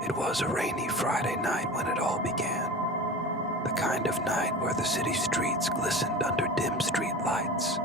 It was a rainy Friday night when it all began. The kind of night where the city streets glistened under dim street lights,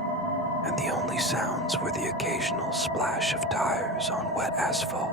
and the only sounds were the occasional splash of tires on wet asphalt.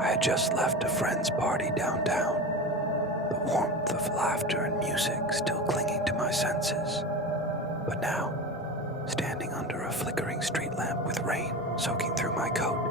I had just left a friend's party downtown, the warmth of laughter and music still clinging to my senses. But now, standing under a flickering street lamp with rain soaking through my coat,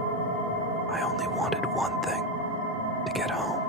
I only wanted one thing: to get home.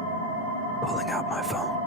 Pulling out my phone,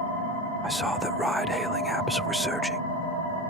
I saw that ride-hailing apps were surging.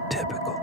Typical.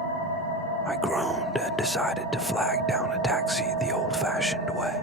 I groaned and decided to flag down a taxi the old-fashioned way.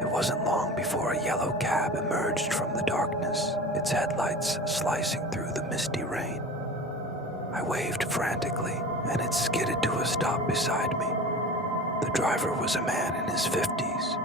It wasn't long before a yellow cab emerged from the darkness, its headlights slicing through the misty rain. I waved frantically, and it skidded to a stop beside me. The driver was a man in his 50s,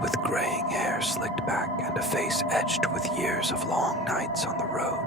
with graying hair slicked back and a face etched with years of long nights on the road.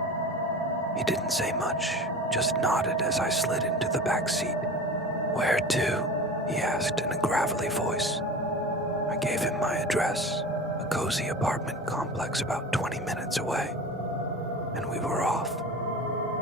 He didn't say much, just nodded as I slid into the back seat. "Where to?" he asked in a gravelly voice. I gave him my address, a cozy apartment complex about 20 minutes away, and we were off.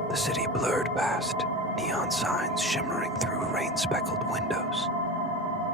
The city blurred past, neon signs shimmering through rain-speckled windows.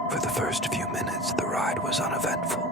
For the first few minutes, the ride was uneventful,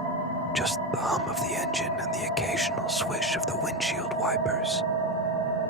just the hum of the engine and the occasional swish of the windshield wipers.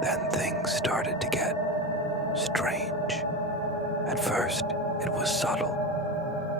Then things started to get strange. At first, it was subtle,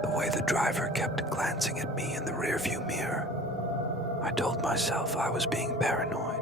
the way the driver kept glancing at me in the rearview mirror. I told myself I was being paranoid,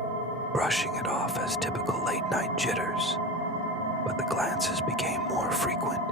brushing it off as typical late-night jitters. But the glances became more frequent,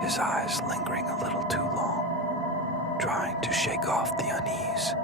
his eyes lingering a little too long. Trying to shake off the unease,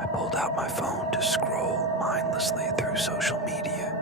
I pulled out my phone to scroll mindlessly through social media.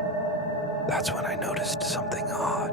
That's when I noticed something odd.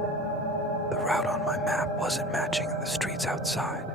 The route on my map wasn't matching the streets outside.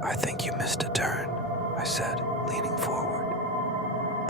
I think you missed a turn," I said, leaning forward.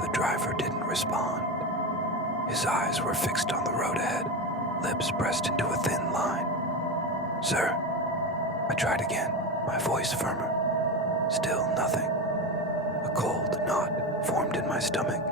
The driver didn't respond. His eyes were fixed on the road ahead, lips pressed into a thin line. "Sir?" I tried again, my voice firmer. Still nothing. A cold knot formed in my stomach.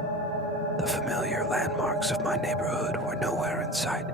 The familiar landmarks of my neighborhood were nowhere in sight.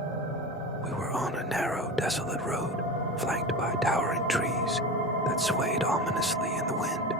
We were on a narrow, desolate road, flanked by towering trees that swayed ominously in the wind.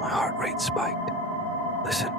My heart rate spiked. "Listen,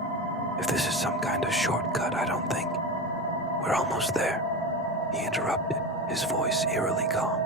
if this is some kind of shortcut, I don't think..." "We're almost there," he interrupted, his voice eerily calm.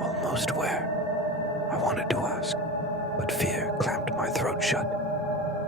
"Almost where?" I wanted to ask, but fear clamped my throat shut.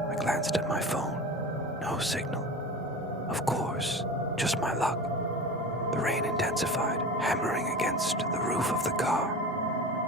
I glanced at my phone. No signal. Of course, just my luck. The rain intensified, hammering against the roof of the car.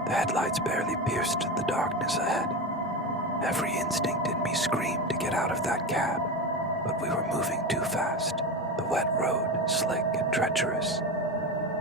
The headlights barely pierced the darkness ahead. Every instinct in me screamed to get out of that cab, but we were moving too fast, the wet road slick and treacherous.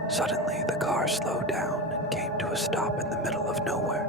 Suddenly, the car slowed down and came to a stop in the middle of nowhere.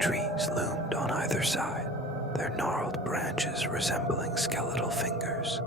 Trees loomed on either side, their gnarled branches resembling skeletal fingers.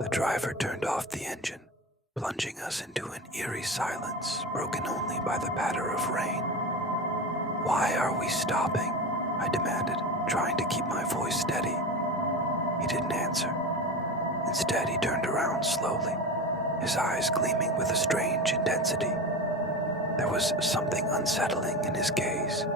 The driver turned off the engine, plunging us into an eerie silence broken only by the patter of rain. "Why are we stopping?" I demanded, trying to keep my voice steady. He didn't answer. Instead, he turned around slowly, his eyes gleaming with a strange intensity. There was something unsettling in his gaze,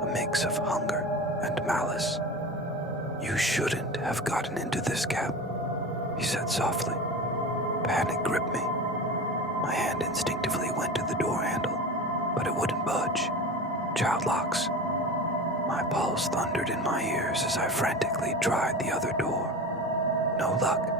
a mix of hunger and malice. "You shouldn't have gotten into this cab," he said softly. Panic gripped me. My hand instinctively went to the door handle, but it wouldn't budge. Child locks. My pulse thundered in my ears as I frantically tried the other door. No luck.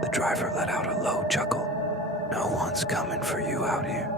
The driver let out a low chuckle. "No one's coming for you out here."